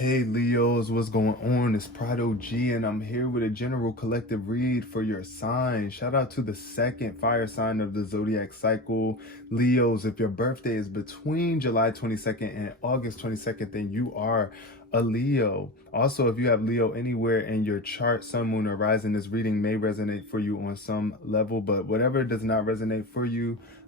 Hey Leos, what's going on? It's Prado G, and I'm here with a general collective read for your sign. Shout out to the second fire sign of the zodiac cycle. Leos, if your birthday is between July 22nd and August 22nd, then you are a Leo. Also, if you have Leo anywhere in your chart, sun, moon, or rising, this reading may resonate for you on some level, but whatever does not resonate for you,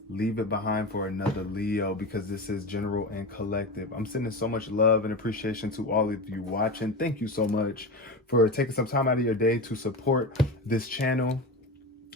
leave it behind for another Leo, because this is general and collective. I'm sending so much love and appreciation to all of you watching. Thank you so much for taking some time out of your day to support this channel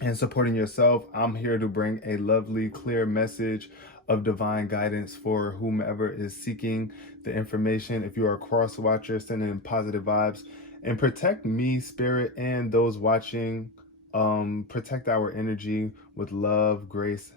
and supporting yourself. I'm here to bring a lovely, clear message of divine guidance for whomever is seeking the information. If you are a cross watcher, send in positive vibes and protect me, spirit, and those watching. Protect our energy with love, grace,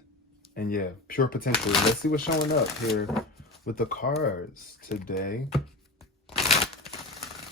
and yeah, pure potential. Let's see what's showing up here with the cards today.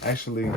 Actually,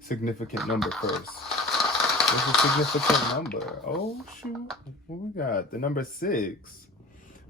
significant number first. What's a significant number? Oh, shoot. What we got? The number 6.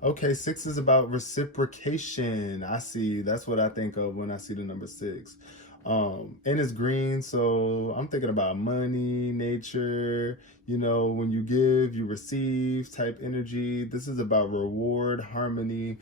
Okay, 6 is about reciprocation. I see. That's what I think of when I see the number 6. And it's green, so I'm thinking about money, nature, you know, when you give, you receive type energy. This is about reward, harmony,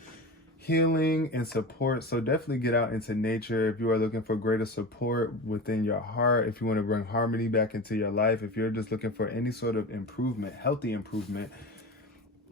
healing, and support. So definitely get out into nature if you are looking for greater support within your heart, if you want to bring harmony back into your life, if you're just looking for any sort of improvement, healthy improvement.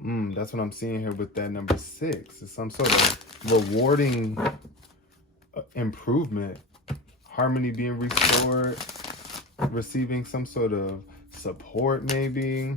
That's what I'm seeing here with that number 6. It's some sort of rewarding improvement. Harmony being restored, receiving some sort of support maybe.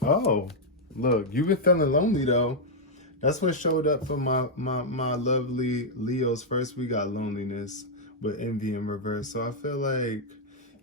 Oh, look, you've been feeling lonely though. That's what showed up for my lovely Leos. First, we got loneliness with envy in reverse. So I feel like,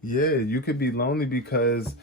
yeah, you could be lonely because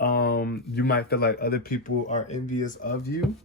you might feel like other people are envious of you.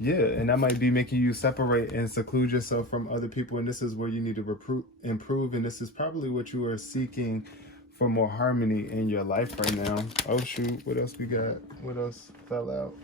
Yeah, and that might be making you separate and seclude yourself from other people. And this is where you need to improve. And this is probably what you are seeking for more harmony in your life right now. Oh, shoot. What else we got? What else fell out?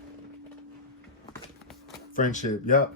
Friendship. Yep.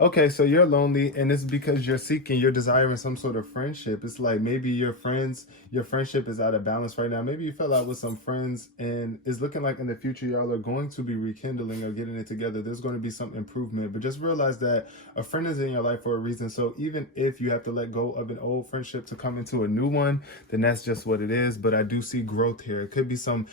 Okay, so you're lonely, and it's because you're desiring some sort of friendship. It's like maybe your friendship is out of balance right now. Maybe you fell out with some friends, and it's looking like in the future y'all are going to be rekindling or getting it together. There's going to be some improvement, but just realize that a friend is in your life for a reason. So even if you have to let go of an old friendship to come into a new one, then that's just what it is. But I do see growth here. It could be some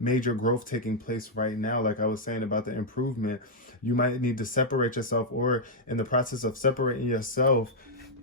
major growth taking place right now, like I was saying about the improvement. You might need to separate yourself, or in the process of separating yourself,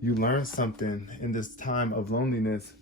you learned something in this time of loneliness.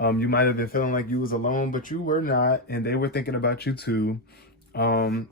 You might have been feeling like you was alone, but you were not, and they were thinking about you too. And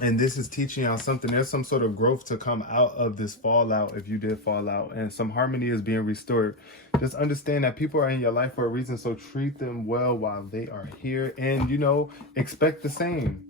this is teaching you something. There's some sort of growth to come out of this fallout if you did fall out, and some harmony is being restored. Just understand that people are in your life for a reason, so treat them well while they are here, and, you know, expect the same.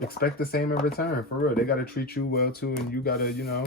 Expect the same in return, for real. They got to treat you well too, and you got to, you know,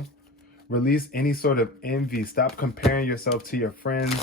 release any sort of envy. Stop comparing yourself to your friends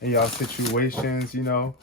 and y'all situations, you know.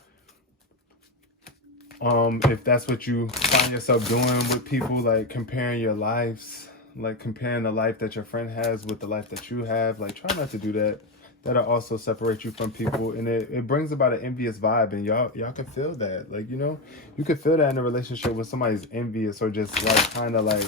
If that's what you find yourself doing with people, like comparing your lives, like comparing the life that your friend has with the life that you have, like try not to do that. That'll also separate you from people, and it brings about an envious vibe, and y'all can feel that. Like, you know, you can feel that in a relationship when somebody's envious, or just like kind of like,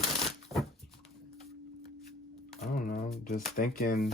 I don't know, just thinking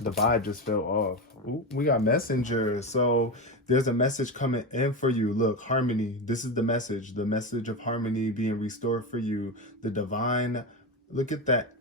the vibe just fell off. Ooh, we got messenger. So there's a message coming in for you. Look, harmony. This is the message of harmony being restored for you. The divine, look at that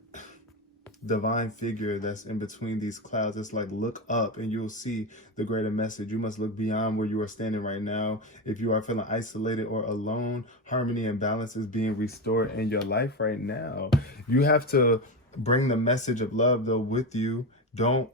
divine figure that's in between these clouds. It's like, look up and you'll see the greater message. You must look beyond where you are standing right now. If you are feeling isolated or alone, harmony and balance is being restored in your life right now. You have to bring the message of love though with you. Don't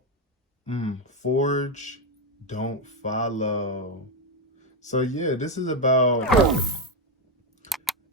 forge, don't follow. So yeah, this is about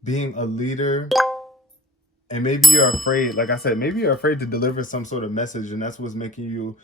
being a leader. And maybe you're afraid, like I said, maybe you're afraid to deliver some sort of message, and that's what's making you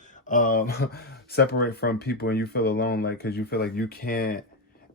separate from people, and you feel alone, like, because you feel like you can't,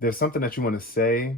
there's something that you want to say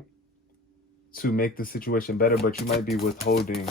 to make the situation better, but you might be withholding.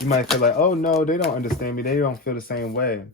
You might feel like, oh no, they don't understand me, they don't feel the same way.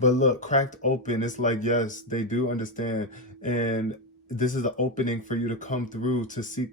But look, cracked open, it's like, yes, they do understand. And this is an opening for you to come through to seek.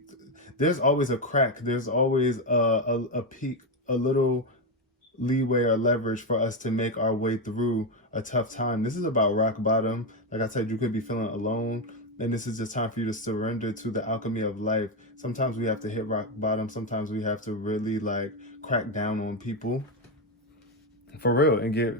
There's always a crack. There's always a peak, a little leeway or leverage for us to make our way through a tough time. This is about rock bottom. Like I said, you could be feeling alone. And this is just time for you to surrender to the alchemy of life. Sometimes we have to hit rock bottom. Sometimes we have to really like crack down on people for real and get,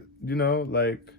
like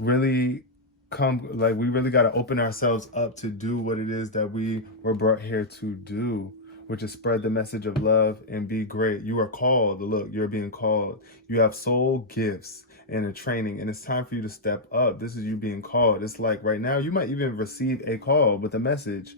really come, like we really got to open ourselves up to do what it is that we were brought here to do, which is spread the message of love and be great. You are called. Look, you're being called. You have soul gifts and a training, and it's time for you to step up. This is you being called. It's like right now you might even receive a call with a message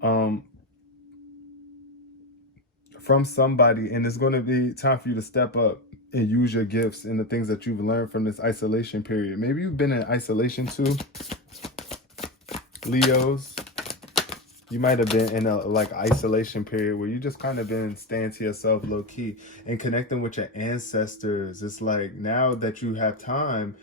from somebody, and it's going to be time for you to step up and use your gifts and the things that you've learned from this isolation period. Maybe you've been in isolation too, Leos. You might have been in a like isolation period where you just kind of been staying to yourself low key and connecting with your ancestors. It's like now that you have time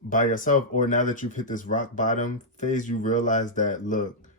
by yourself, or now that you've hit this rock bottom phase, you realize that, look,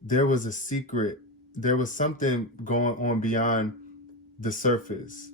there was a secret. There was something going on beyond the surface.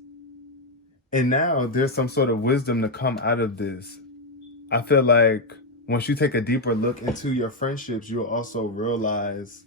And now there's some sort of wisdom to come out of this. I feel like once you take a deeper look into your friendships, you'll also realize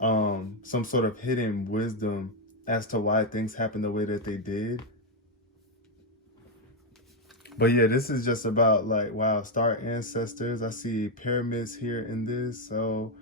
some sort of hidden wisdom as to why things happen the way that they did. But yeah, this is just about like, wow, star ancestors. I see pyramids here in this. So,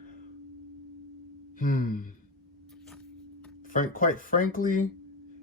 quite frankly,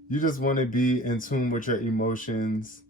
you just want to be in tune with your emotions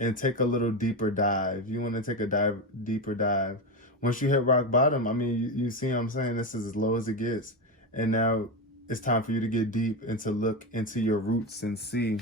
and take a little deeper dive. You want to take a deeper dive. Once you hit rock bottom, I mean, you see what I'm saying? This is as low as it gets. And now it's time for you to get deep and to look into your roots and see,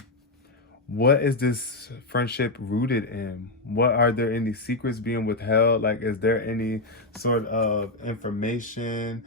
what is this friendship rooted in? What are there any secrets being withheld? Like, is there any sort of information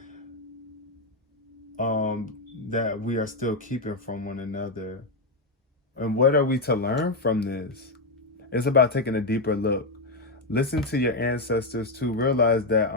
that we are still keeping from one another? And what are we to learn from this? It's about taking a deeper look. Listen to your ancestors to realize that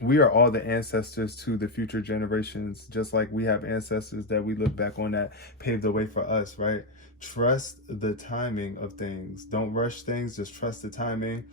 we are all the ancestors to the future generations, just like we have ancestors that we look back on that paved the way for us, right? Trust the timing of things. Don't rush things, just trust the timing.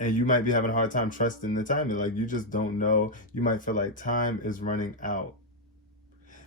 And you might be having a hard time trusting the timing. Like, you just don't know. You might feel like time is running out.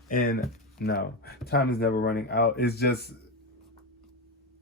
And no, time is never running out. It's just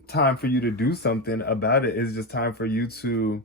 time for you to do something about it. It's just time for you to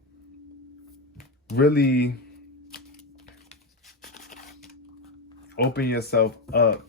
really open yourself up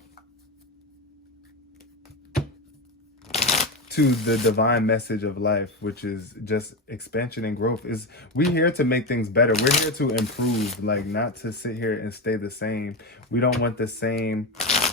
to the divine message of life, which is just expansion and growth. We're here to make things better. We're here to improve, like not to sit here and stay the same. We don't want the same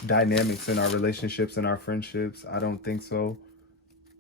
dynamics in our relationships and our friendships. I don't think so.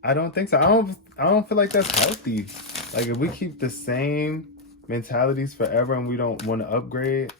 I don't feel like that's healthy. Like, if we keep the same mentalities forever and we don't want to upgrade,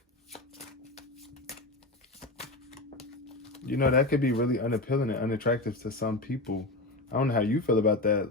that could be really unappealing and unattractive to some people. I don't know how you feel about that,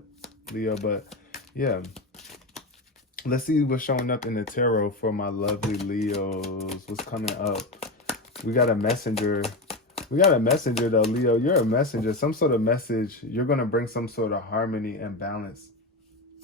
Leo, but yeah. Let's see what's showing up in the tarot for my lovely Leos. What's coming up? We got a messenger. Though, Leo. You're a messenger. Some sort of message. You're going to bring some sort of harmony and balance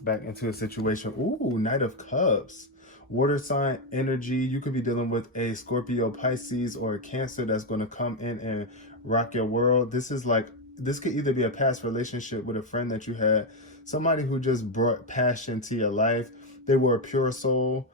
back into a situation. Ooh, Knight of Cups. Water sign energy. You could be dealing with a Scorpio, Pisces, or a Cancer that's going to come in and rock your world. This could either be a past relationship with a friend that you had, somebody who just brought passion to your life. They were a pure soul.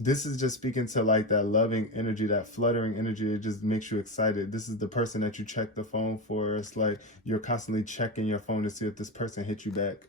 This is just speaking to like that loving energy, that fluttering energy. It just makes you excited. This is the person that you check the phone for. It's like you're constantly checking your phone to see if this person hit you back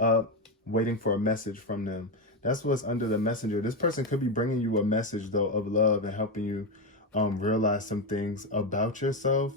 up, waiting for a message from them. That's what's under the messenger. This person could be bringing you a message, though, of love and helping you realize some things about yourself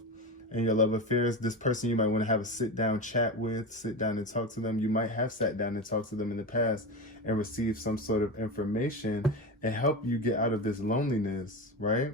and your love affairs. This person you might want to have a sit-down chat with, sit down and talk to them. You might have sat down and talked to them in the past and received some sort of information and help you get out of this loneliness, right?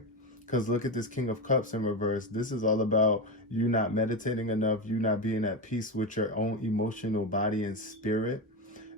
Because look at this King of Cups in reverse. This is all about you not meditating enough, you not being at peace with your own emotional body and spirit.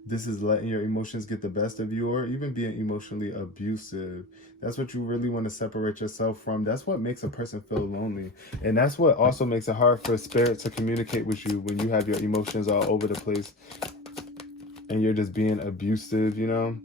This is letting your emotions get the best of you, or even being emotionally abusive. That's what you really want to separate yourself from. That's what makes a person feel lonely. And that's what also makes it hard for spirit to communicate with you when you have your emotions all over the place and you're just being abusive, you know?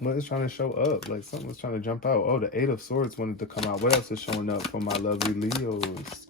What is trying to show up? Like something was trying to jump out. Oh, the Eight of Swords wanted to come out. What else is showing up for my lovely Leos?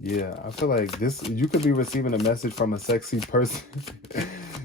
Yeah, I feel like this, you could be receiving a message from a sexy person.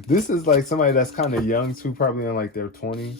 This is like somebody that's kind of young too, probably in like their 20s.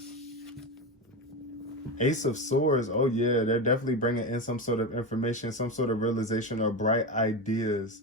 Ace of Swords, oh yeah, they're definitely bringing in some sort of information, some sort of realization or bright ideas.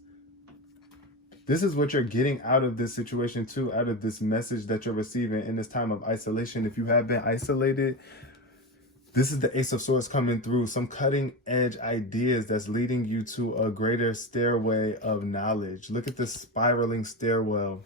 This is what you're getting out of this situation too, out of this message that you're receiving in this time of isolation. If you have been isolated, this is the Ace of Swords coming through. Some cutting edge ideas that's leading you to a greater stairway of knowledge. Look at this spiraling stairwell.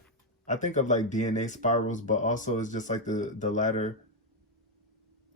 I think of like DNA spirals, but also it's just like the ladder.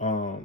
I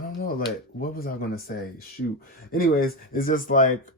don't know, like, what was I going to say? Shoot. Anyways, it's just like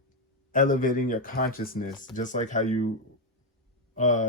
elevating your consciousness, just like how you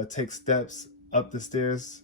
take steps up the stairs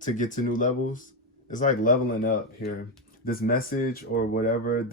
to get to new levels. It's like leveling up here. This message or whatever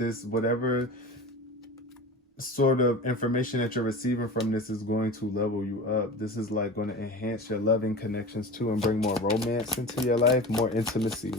sort of information that you're receiving from this is going to level you up. This is like going to enhance your loving connections too and bring more romance into your life, more intimacy.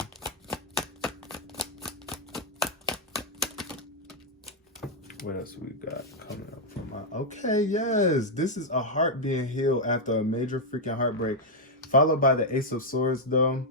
What else we got coming up from my... Okay, yes. This is a heart being healed after a major freaking heartbreak. Followed by the Ace of Swords, though.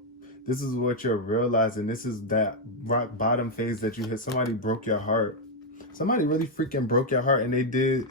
This is what you're realizing. This is that rock bottom phase that you hit. Somebody broke your heart. Somebody really freaking broke your heart, and they did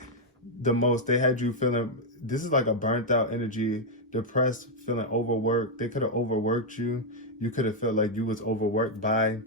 the most. They had you feeling... This is like a burnt out energy. Depressed, feeling overworked. They could have overworked you. You could have felt like you was overworked by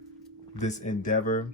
this endeavor.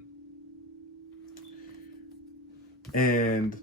And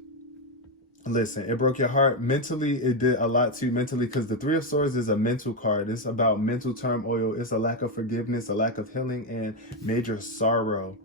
listen, it broke your heart. Mentally, it did a lot to you mentally, because the Three of Swords is a mental card. It's about mental turmoil. It's a lack of forgiveness, a lack of healing, and major sorrow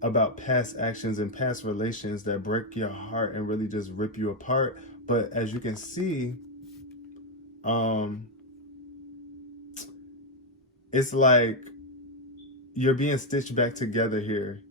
about past actions and past relations that break your heart and really just rip you apart. But as you can see, it's like you're being stitched back together here.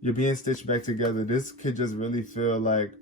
You're being stitched back together. This could just really feel like,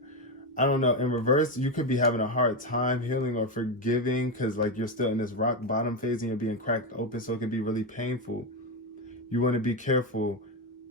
I don't know, in reverse, you could be having a hard time healing or forgiving because like you're still in this rock bottom phase and you're being cracked open, so it can be really painful. You want to be careful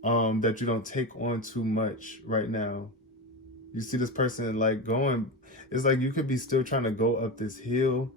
that you don't take on too much right now. You see this person like going, it's like you could be still trying to go up this hill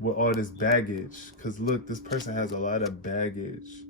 with all this baggage. Because look, this person has a lot of baggage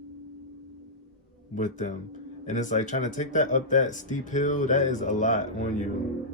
with them. And it's like trying to take that up that steep hill, that is a lot on you.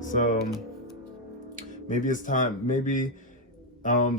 So maybe it's time, maybe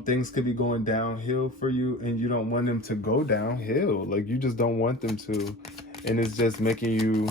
things could be going downhill for you and you don't want them to go downhill. Like you just don't want them to. And it's just making you,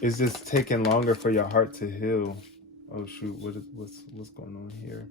it's just taking longer for your heart to heal. Oh shoot, what's going on here?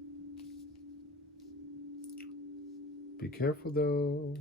Be careful though.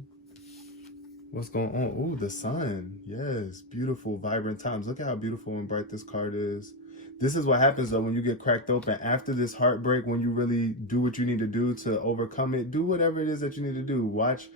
What's going on? Ooh, the sun. Yes, beautiful, vibrant times. Look at how beautiful and bright this card is. This is what happens though when you get cracked open. After this heartbreak, when you really do what you need to do to overcome it, do whatever it is that you need to do. Watch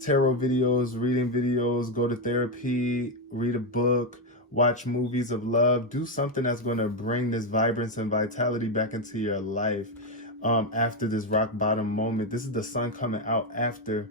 tarot videos, reading videos, go to therapy, read a book, watch movies of love. Do something that's going to bring this vibrance and vitality back into your life after this rock bottom moment. This is the sun coming out after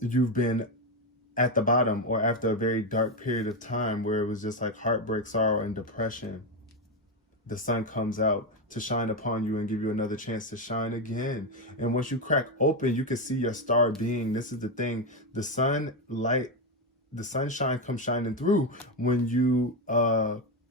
you've been at the bottom or after a very dark period of time where it was just like heartbreak, sorrow, and depression. The sun comes out to shine upon you and give you another chance to shine again. And once you crack open, you can see your star being. This is the thing. The sunlight, the sunshine comes shining through when you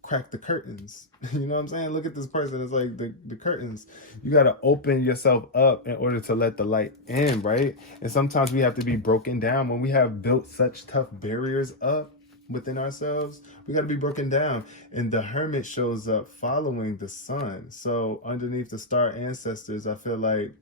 crack the curtains. You know what I'm saying? Look at this person. It's like the curtains. You got to open yourself up in order to let the light in, right? And sometimes we have to be broken down. When we have built such tough barriers up within ourselves, we got to be broken down. And the Hermit shows up following the sun. So underneath the star ancestors, I feel like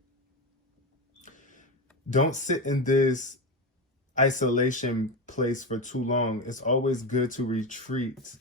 don't sit in this isolation place for too long, it's always good to retreat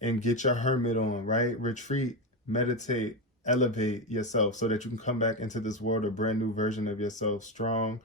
and get your hermit on, right? Retreat, meditate, elevate yourself so that you can come back into this world a brand new version of yourself, strong,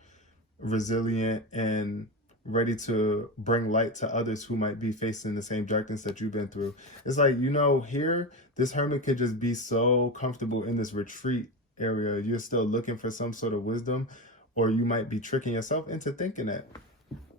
resilient, and ready to bring light to others who might be facing the same darkness that you've been through. It's like, here, this hermit could just be so comfortable in this retreat area. You're still looking for some sort of wisdom, or you might be tricking yourself into thinking that.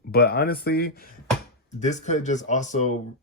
But honestly, this could just also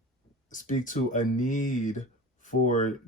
speak to a need for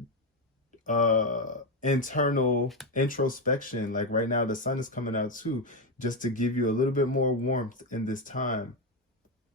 internal introspection. Like right now, the sun is coming out too, just to give you a little bit more warmth in this time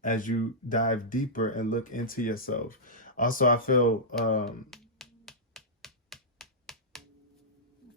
as you dive deeper and look into yourself. Also, I feel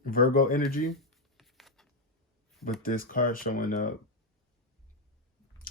Virgo energy with this card showing up.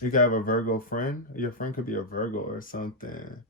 You could have a Virgo friend. Your friend could be a Virgo or something.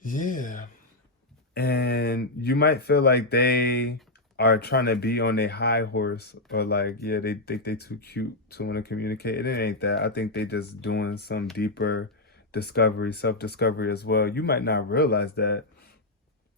Yeah. And you might feel like they are trying to be on a high horse, or like, yeah, they think they too cute to want to communicate. And it ain't that. I think they just doing some deeper discovery, self-discovery as well. You might not realize that.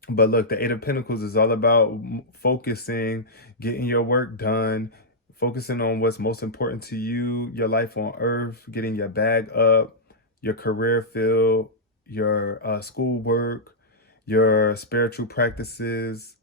But look, the Eight of Pentacles is all about focusing, getting your work done, focusing on what's most important to you, your life on earth, getting your bag up, your career field, your schoolwork, your spiritual practices.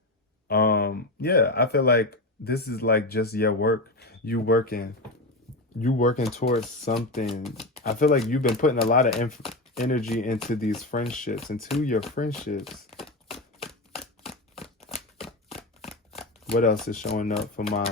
Yeah, I feel like this is like just your work. You working towards something. I feel like you've been putting a lot of energy into these friendships, into your friendships. What else is showing up for my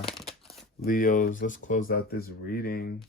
Leos? Let's close out this reading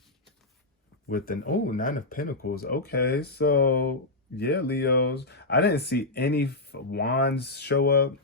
with an Nine of Pentacles. Okay, so yeah, Leos. I didn't see any wands show up.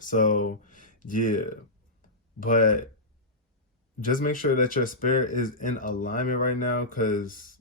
So yeah, but just make sure that your spirit is in alignment right now, because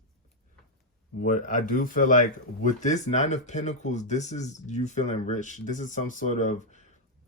what I do feel like with this Nine of Pentacles, this is you feeling rich. This is some sort of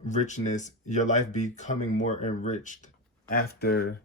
richness, your life becoming more enriched after,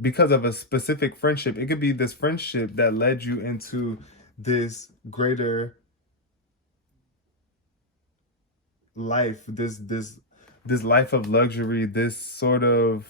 because of a specific friendship. It could be this friendship that led you into this greater life, this life of luxury, this sort of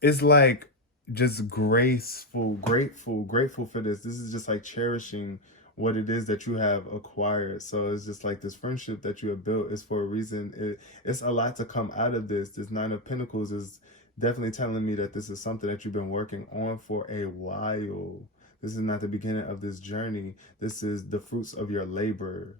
it's like just grateful for this. This is just like cherishing what it is that you have acquired. So it's just like this friendship that you have built is for a reason. It's a lot to come out of this. This Nine of Pentacles is definitely telling me that this is something that you've been working on for a while. This is not the beginning of this journey. This is the fruits of your labor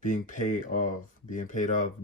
being paid off.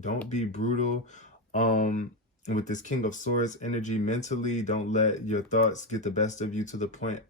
Don't be brutal. With this King of Swords energy mentally, don't let your thoughts get the best of you to the point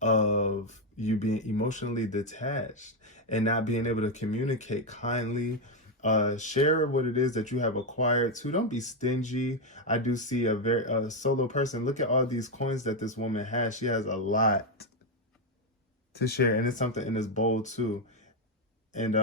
of you being emotionally detached and not being able to communicate kindly. Share what it is that you have acquired too. Don't be stingy. I do see a very solo person. Look at all these coins that this woman has. She has a lot to share, and it's something in this bowl too. And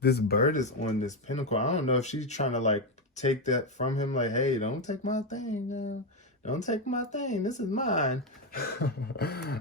this bird is on this pinnacle. I don't know if she's trying to like take that from him, like, hey, don't take my thing now. Don't take my thing. This is mine.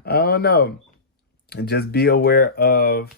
I don't know. And just be aware of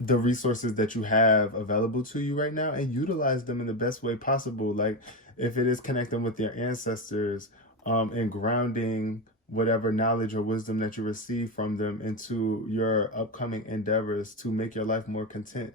the resources that you have available to you right now and utilize them in the best way possible. Like if it is connecting with your ancestors, and grounding whatever knowledge or wisdom that you receive from them into your upcoming endeavors to make your life more content.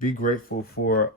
Be grateful for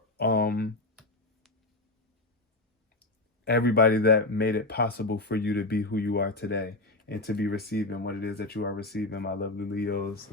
everybody that made it possible for you to be who you are today and to be receiving what it is that you are receiving, my lovely Leos.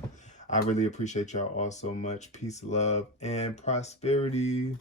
I really appreciate y'all all so much. Peace, love, and prosperity.